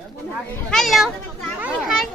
Hello hi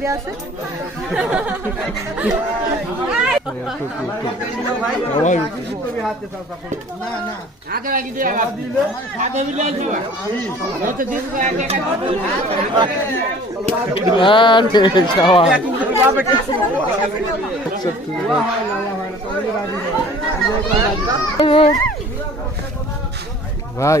ভাই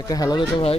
একটা hello দে তো ভাই।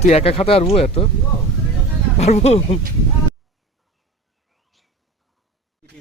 তুই একা খাতে পারবো? এত পারবো?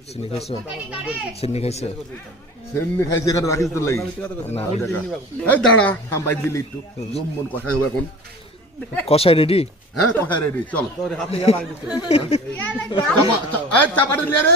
চিনি খাইছো? চিনি খাইছো? সেমনি খাইছে এখানে রাখিস তোর লাগি না এই দাঁড়া থাম বাইক দিলি একটু জুম মন কথাই হবে এখন কষাই রেডি? হ্যাঁ কথা রেডি চল চাপাটা লিয়ে রে